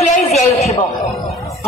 এতিয়াই জীয়াই উঠিব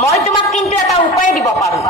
মই তোমাক কিন্তু এটা উপায় দিব পাৰো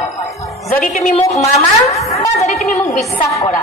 যদি তুমি মোক মানা বা যদি তুমি মোক বিশ্বাস কৰা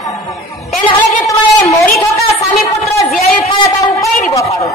তেনেহলে কি তোমাৰ এই মৰি থকা স্বামী পুত্ৰ জীয়াই উঠাৰ এটা উপায় দিব পাৰো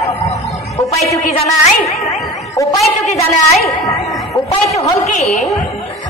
উপায়টো কি জানা আই উপায়টো হল কি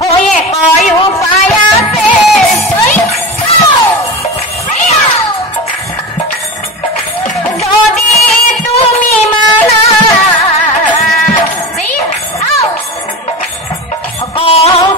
ওয়ে কয় উপায় আছে যদি তুমি মানা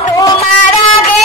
তোমার আগে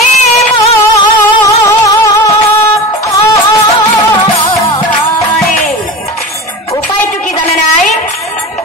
উপায়টো কি জানে নাই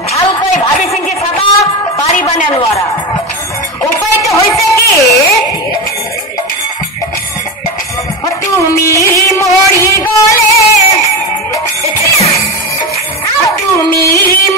ভালকৈ ভাবি চিন্তি চাবা পাৰিবা নে নোৱাৰা উপায়টো হৈছে কি তুমি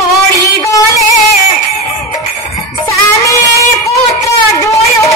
মৰি গলে স্বামী পুত্ৰ দুয়ো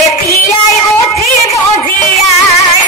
এতিয়াই উঠিব জীয়াই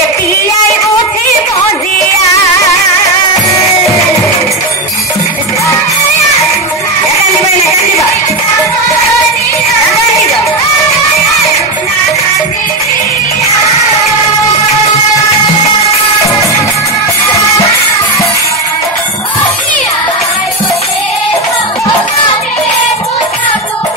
এতিয়াই উঠিব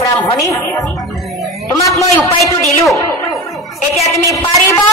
ব্ৰাহ্মণী তোমাক মই উপায়টো দিলো এতিয়া তুমি পাৰিবা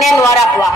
নে নোৱাৰা কোৱা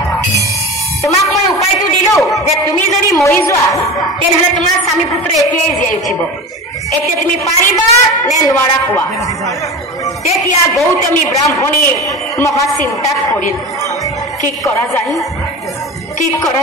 তোমাক মই উপায়টো দিলো যে তুমি যদি মৰি যোৱা তেনেহলে তোমাৰ স্বামী পুত্ৰ এতিয়াই জীয়াই উঠিব এতিয়া তুমি পাৰিবা নে নোৱাৰা কোৱা তেতিয়া গৌতমী ব্ৰাহ্মণী মহা চিন্তাত পৰিল কি কৰা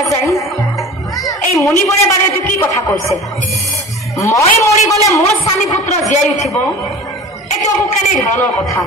যায় এই মুনিবৰে বাৰু এইটো কি কথা কৈছে মই মৰি গলে মোৰ স্বামী পুত্ৰ জীয়াই উঠিব এইটো আকৌ কেনে ধৰণৰ কথা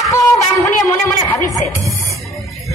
আকৌ ব্ৰাহ্মণীয়ে মনে মনে ভাবিছে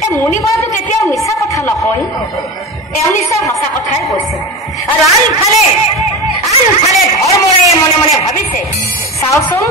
এই মুনিবৰেতো কেতিয়াও মিছা কথা নকয় এওঁ নিশ্চয় সঁচা কথাই কৈছে আৰু আনফালে ধৰ্মৰে মনে মনে ভাবিছে চাওচোন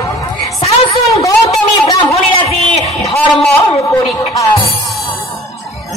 গৌতমী ব্ৰাহ্মণীৰ আজি ধৰ্মৰ পৰীক্ষা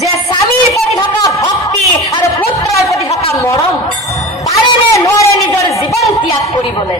যে স্বামীৰ প্ৰতি থকা ভক্তি আৰু পুত্ৰৰ প্ৰতি থকা মৰম পাৰে নে নোৱাৰে নিজৰ জীৱন ত্যাগ কৰিবলৈ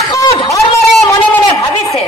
আকৌ ধৰ্মৰে মনে মনে ভাবিছে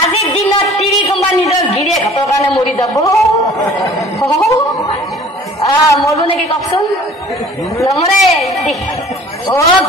আজিৰ দিনত তিৰি কোনোবা নিজৰ গিৰিয়েকৰ কাৰণে মৰি যাব মৰব নেকি কওকচোন নমৰে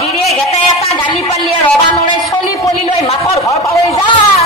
গিৰিয়েক এটা গালি পালিয়ে ৰবা নৰে চলি পলি লৈ মাকৰ ঘৰ পাহৰি যায়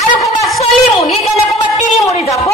আৰু ক'ৰবাত চলি মুনি কেনে ক'ৰবাত তিৰি মৰি যাব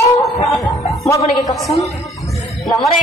মৰব নেকি কওকচোন নমৰে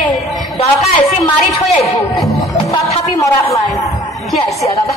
দৰকাৰ হৈছে মাৰি থৈ আহিব তথাপি মৰাত নাই কি আহিছে দাদা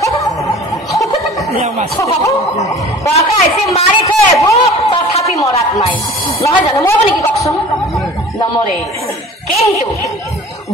দৰকাৰ হৈছে মাৰি থৈ আহিব তথাপি মৰাত নাই নহয় জানো মৰব নেকি কওকচোন নমৰে কিন্তু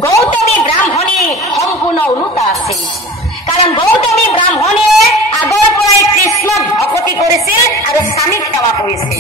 গৌতমী ব্ৰাহ্মণী সম্পূৰ্ণ ওলোটা আছিল কাৰণ গৌতমী ব্ৰাহ্মণীয়ে আগৰ পৰাই কৃষ্ণক ভকতি কৰিছিল আৰু স্বামীক সেৱা কৰিছিল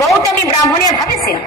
গৌতমী ব্ৰাহ্মণীয়ে ভাবিছিল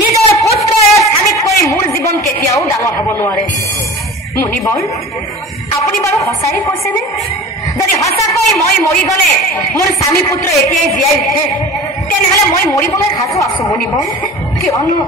নিজৰ পুত্ৰ আৰু স্বামীতকৈ মোৰ জীৱন কেতিয়াও ডাঙৰ হ'ব নোৱাৰে মুনিবৰ আপুনি বাৰু সঁচাই কৈছেনে যদি সঁচাকৈ মই মৰি গলে মোৰ স্বামী পুত্ৰ এতিয়াই জীয়াই উঠে তেনেহলে মই মৰিবলৈ সাজু আছো মুনিবৰ কিয়নো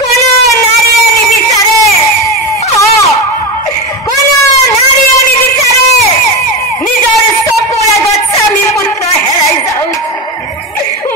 কোনো নাৰীয়ে নিবিচাৰে নিজৰ চকুৰ আগত স্বামী পুত্ৰ হেৰাই যাওঁ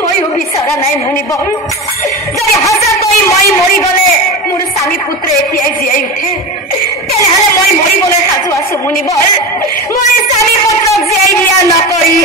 ময়ো বিচৰা নাই মুনিবৰ যদি সঁচাকৈ মই মৰি গলে মোৰ স্বামী পুত্ৰ এতিয়াই জীয়াই উঠে তেনেহলে মই মৰিবলৈ সাজু আছো মুনিবৰ মই স্বামী পুত্ৰক জীয়াই দিয়া নকৰি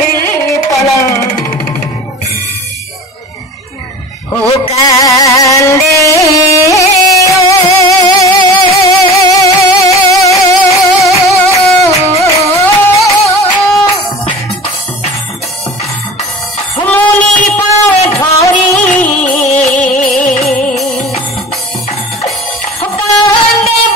কান্দে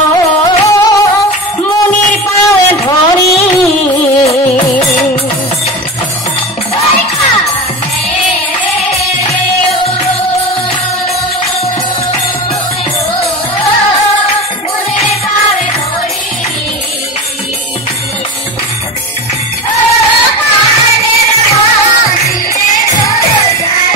Oh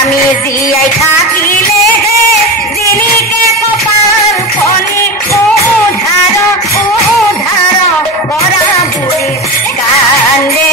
আমি জিয়াই থাকিলে যে দিনিকে কপাল ফনি উধার বরা বুড়ি কান্দে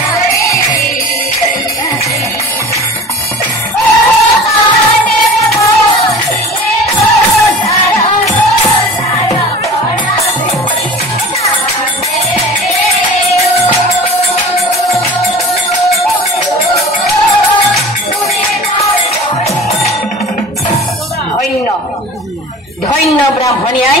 ধন্য ব্রাহ্মণিয়াই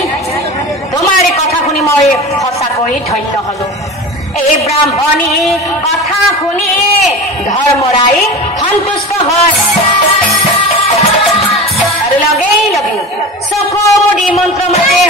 তোমার কথা শুনি মই সঁচাকৈ ধন্য হলো। এই ব্রাহ্মণী কথা শুনি ধৰ্মৰাই সন্তুষ্ট হয় আৰু লগেই লগে চকু মুদি মন্ত্ৰ মাতে।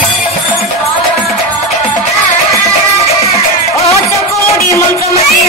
চকু মুদি মন্ত্ৰ মাতে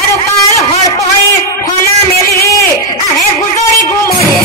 আৰু কাল হৰপই ফনা মেলি আহে গুজৰি গুমৰি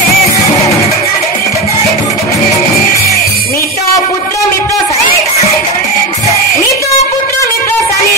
মৃত পুত্ৰ মৃত চালি মৃত পুত্ৰ মৃত চালি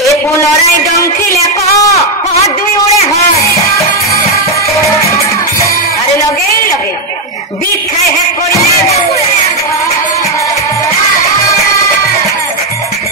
এই পুনৰাই ডংখিলে দুই ওৰে হয় আৰু লগেই লগে বিষ খাই শেষ কৰিলে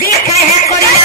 বিষ খাই শেষ কৰিলে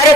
আৰু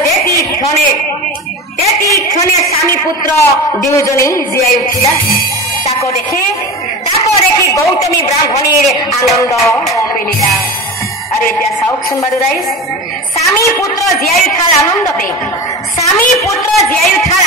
তেতিক্ষণে স্বামী পুত্ৰ দুয়োজনী জীয়াই উঠিলা। তাকো দেখি গৌতমী ব্ৰাহ্মণীৰ আনন্দ মিলিলা। আৰু এতিয়া চাওকচোন বাৰু ৰাইজ, স্বামী পুত্ৰ জীয়াই উঠাৰ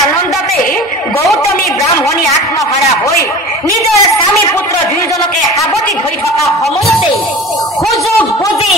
আনন্দতে গৌতমী ব্ৰাহ্মণী আত্মহাৰা হৈ নিজৰ স্বামী পুত্ৰ দুয়োজনকে সাৱটি ধৰি থকা সময়তে সুযোগ বুজি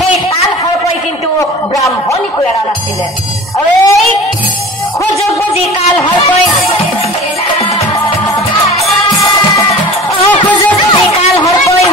সেই তাল সৰ্পই কিন্তু ব্ৰাহ্মণীকো এৰা নাছিলে। সুযোগ বুজি কাল হৰপই সুযোগ বুজি কাল হৰপই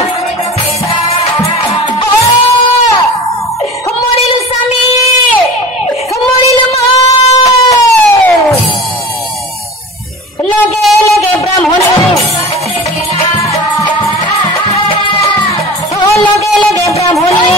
মৰিলো স্বামী মৰিলো লগে লগে ব্ৰাহ্মণী লগে লগে ব্ৰাহ্মণী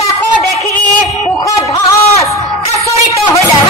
তাকো দেখি মুখ ধস আচৰিত হৈ যাব।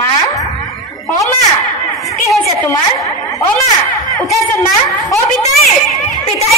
মা কি হৈছে তোমাৰ? মা উঠাচোন মা। পিতাই পিতাই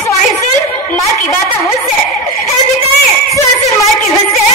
চোৱাচোন মা কিবা এটা হৈছে। পিতাই চোৱাচোন মা কি হৈছে।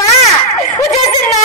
মা উঠাচোন মা।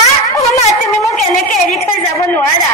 মা তুমি মোক এনেকে এৰি থৈ যাব নোৱাৰা।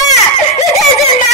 মা উঠাচোন মা।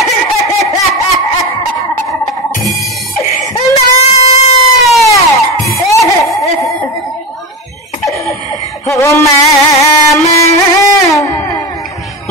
মামা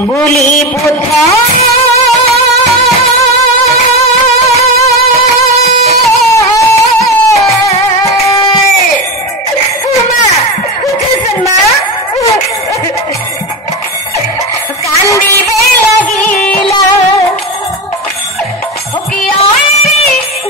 বুলি পুত্ৰ কান্দিবে লাগিলা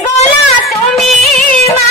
গলা তুমি মা।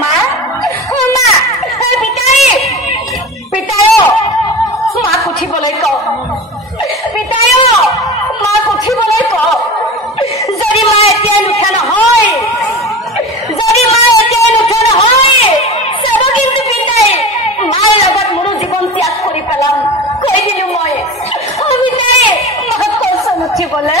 কলে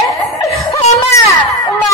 মা মা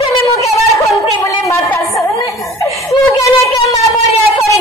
তুমি মোক এবাৰ খন্তি বুলি মাতাচোন মোক এনেকে মা বৰিয়া কৰি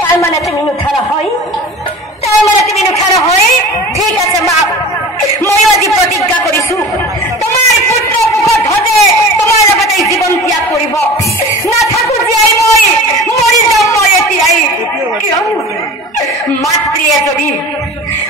তাৰ মানে তুমি নুঠা নহয় ঠিক আছে মা মই আজি প্ৰতিজ্ঞা কৰিছো তোমাৰ পুত্ৰ মুখত ধজে তোমাৰ লগতে জীৱন ত্যাগ কৰিব নাথাকো জীয়াই মই মৰি যাম মই এতিয়াই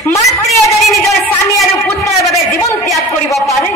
মাতৃয়ে যদি নিজৰ স্বামী আৰু পুত্ৰৰ বাবে জীৱন ত্যাগ কৰিব পাৰে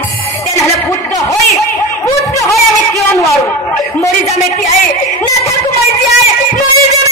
তেনেহলে পুত্ৰ হৈ আমি কিয় নোৱাৰো মৰি যাম এতিয়াই নাথাকো মই জীয়াই মৰি যাম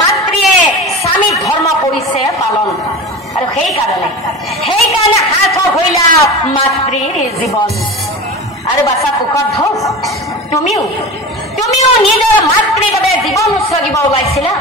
মাতৃয়ে স্বামী ধৰ্ম কৰিছে পালন আৰু সেইকাৰণে সাৰ্থক হইলা মাতৃৰ জীৱন আৰু বাছা পুখত ধোষ তুমিও নিজৰ মাতৃৰ বাবে জীৱন উৎসৰ্গিব ওলাইছিলা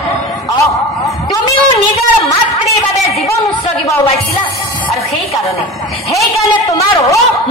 তুমিও নিজৰ মাতৃৰ বাবে জীৱন উৎসৰ্গিব ওলাইছিলা আৰু সেইকাৰণে তোমাৰো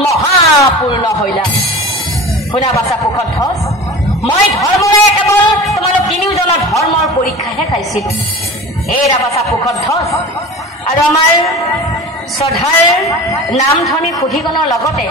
মহাপূৰ্ণ হইলা শুনা বাছা পুখত ধোষ মই ধৰ্মৰে কেৱল তোমালোক তিনিওজনৰ ধৰ্মৰ পৰীক্ষাহে খাইছিলো এই ৰাবাচা পুখত ধোষ আৰু আমাৰ শ্ৰদ্ধাৰ নামধনী সুধীগণৰ লগতে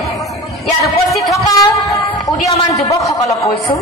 ইয়াত উপস্থিত থকা উদীয়মান যুৱকসকলক কৈছো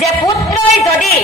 যে পুত্ৰই যদি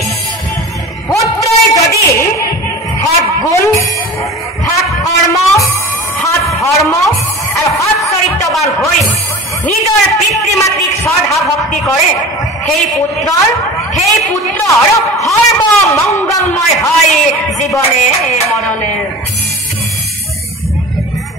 সৎ গুণ সৎ কৰ্ম সৎ ধৰ্ম আৰু সৎ চৰিত্ৰবান হৈ নিজৰ পিতৃ মাতৃক শ্ৰদ্ধা ভক্তি কৰে সেই পুত্ৰৰ সৰ্বমংগলময় হয় জীৱনে মৰণে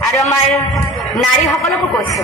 আৰু আমাৰ নাৰীসকলকো কৈছো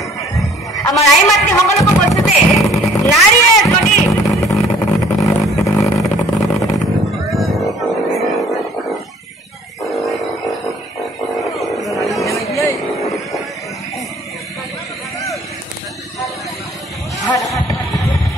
আমাৰ আই মাতৃসকলকো কৈছো যে নাৰীয়ে যদি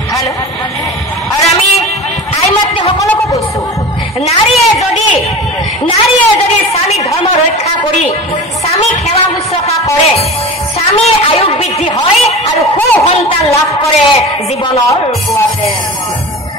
हेलो और আমি আই মাতৃ সকলকো কৈছো নাৰীয়ে যদি স্বামী ধৰ্ম ৰক্ষা কৰি স্বামী সেৱা শুশ্ৰূষা কৰে স্বামীৰ আয়ুস বৃদ্ধি হয় আৰু সুসন্তান লাভ কৰে জীৱনৰ পুৱাতে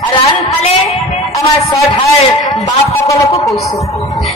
আৰু আনফালে আমাৰ শ্ৰদ্ধাৰ বাপ সকলকো কৈছো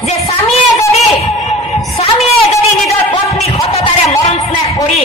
যে স্বামীয়ে যদি নিজৰ পত্নীক সততাৰে মৰম স্নেহ কৰি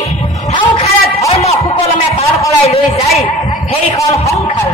সংসাৰত ধৰ্ম সুকলমে পাৰ কৰাই লৈ যায় সেইখন সংসাৰ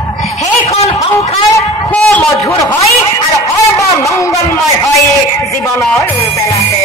সুমধুৰ হয় আৰু সৰ্বমংগলময় হয় জীৱনৰ বেলাতে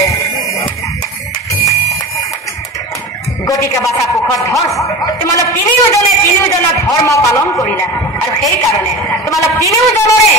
গতিকে বাছা পুখত ধোষ তোমালোক তিনিওজনৰ ধৰ্ম পালন কৰিলা আৰু সেইকাৰণে তোমালোক তিনিওজনৰে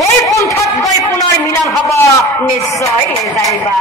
বৈকুণ্ঠত গৈ পুনৰ মিলন হব নিশ্চয় জানিবা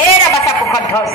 এৰা বাছা পুখত ধোষ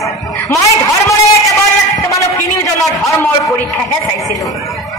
মই ধৰ্মৰে কেৱল তোমালোক তিনিওজনৰ ধৰ্মৰ পৰীক্ষাহে চাইছিলো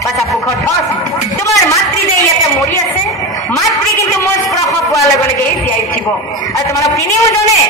বাছা পুখত ধোষ তোমাৰ মাতৃ যে ইয়াতে মৰি আছে মাতৃ কিন্তু মোৰ স্পৰ্শ পোৱাৰ লগে লগে জীয়াই উঠিব আৰু তোমালোক তিনিওজনে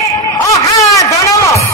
অহা জনমত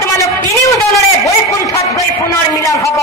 তোমালোক তিনিওজনৰে বৈকুণ্ঠত গৈ পুনৰ মিলন হব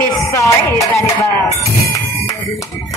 নিশ্চয় জানিবা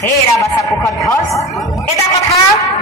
হেৰা বাছা পুখত ধোষ এটা কথা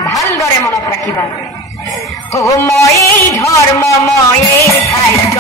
ভালদৰে মনত ৰাখিবা মই ধৰ্ম মই ভাগ্য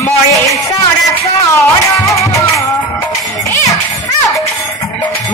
মই চৰাচৰ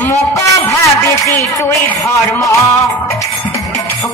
মোক ভাবি যিটোই ধৰ্ম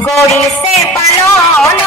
কৰিছে পালন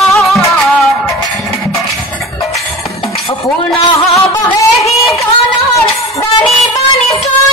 পূৰ্ণ হবহে গানৰ জানিব নিশ্চয়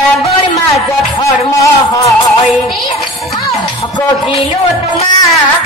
ত্যাগৰ মাজত ধৰ্ম হয় কহিলো তোমাক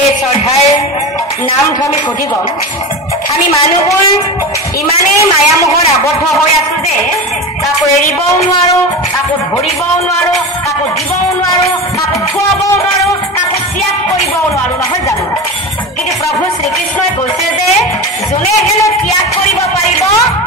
এই শ্ৰদ্ধাৰ নাম ধৰ্মী সুধিব আমি মানুহবোৰ ইমানেই মায়ামোহৰ আবদ্ধ হৈ আছো যে কাকো এৰিবও নোৱাৰো কাকো ধৰিবও নোৱাৰো কাকো দিবও নোৱাৰো কাকো খুৱাবও নোৱাৰো কাকো ত্যাগ কৰিবও নোৱাৰো নহয় জানো কিন্তু প্ৰভু শ্ৰীকৃষ্ণই কৈছে যে যোনে হেনো ত্যাগ কৰিব পাৰিব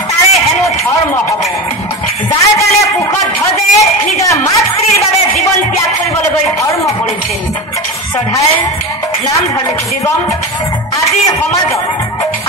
তাৰে হেনো ধৰ্ম হ'ব যাৰ কাৰণে পুখধ্বজে নিজৰ মাতৃৰ বাবে জীৱন ত্যাগ কৰিবলৈ গৈ ধৰ্ম কৰিছিল শ্ৰদ্ধাৰ নাম ধৰ্মী সুধিবম আজিৰ সমাজত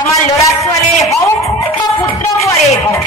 আমাৰ ল'ৰা ছোৱালীয়ে হওক বা পুত্ৰ বোৱাৰীয়ে হওক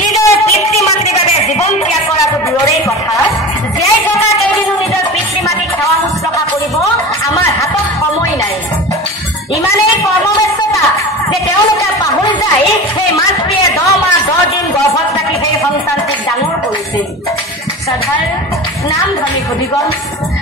নিজৰ পিতৃ মাতৃৰ বাবে জীৱন ত্যাগ কৰাটো দূৰৰে কথা জীয়াই থকা কেইদিনো নিজৰ পিতৃ মাতৃক সেৱা শুশ্ৰূষা কৰিব আমাৰ হাতত সময় নাই ইমানেই কৰ্মব্যস্ততা যে তেওঁলোকে পাহৰি যায় সেই মাতৃয়ে 10 মাহ 10 দিন গৰ্ভত থাকি সেই সন্তানটিক ডাঙৰ কৰিছিল শ্ৰদ্ধাৰ নাম ধৰ্মী সুধিগম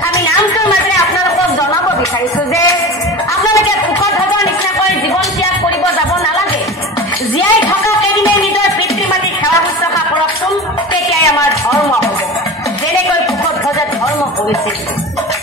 আমি নামটোৰ মাজেৰে আপোনালোকক জনাব বিচাৰিছো যে আপোনালোকে পুখধ্বজৰ নিচিনাকৈ জীৱন ত্যাগ কৰিব যাব নালাগে জীয়াই থকা কেইদিনে নিজৰ পিতৃ মাতৃক সেৱা শুশ্ৰূষা কৰকচোন তেতিয়াই আমাৰ ধৰ্ম হ'ব যেনেকৈ পুখধ্বজে ধৰ্ম কৰিছিল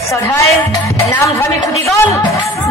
শ্ৰদ্ধাৰ নাম ধৰ্মী সুধিগম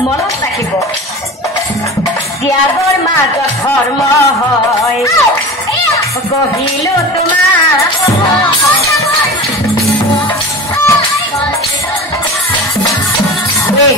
মনত ৰাখিব ত্যাগৰ মাজত ধৰ্ম হয় কহিলো তোমাক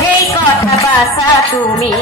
সেই কথা বাছা তুমি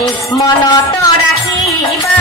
মনত ৰাখিবা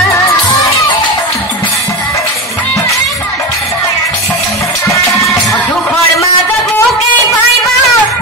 দুখৰ মাজত মোকেই পাইবা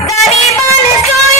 জানিবা নিশ্চয়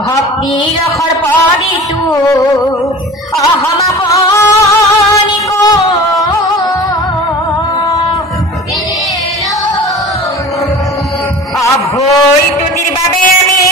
ভক্তিৰসৰ পৰিটো অহমাপনিক অভৈতুতিৰ বাবে আমি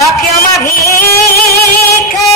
অক্ষমা ভিক্ষা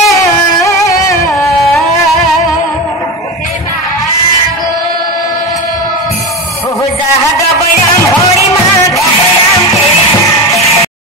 যাহাদ